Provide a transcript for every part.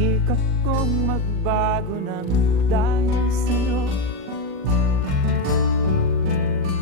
Sinikap kong magbago ng dahil sa'yo.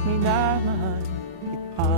Minamahal kita.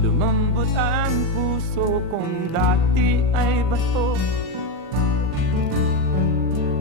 Lumambot ang puso kong dati ay bato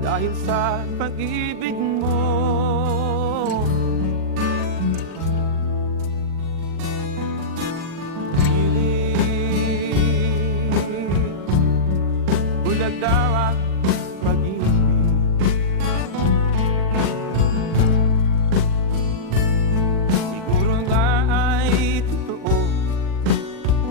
dahil sa pag-ibig mo.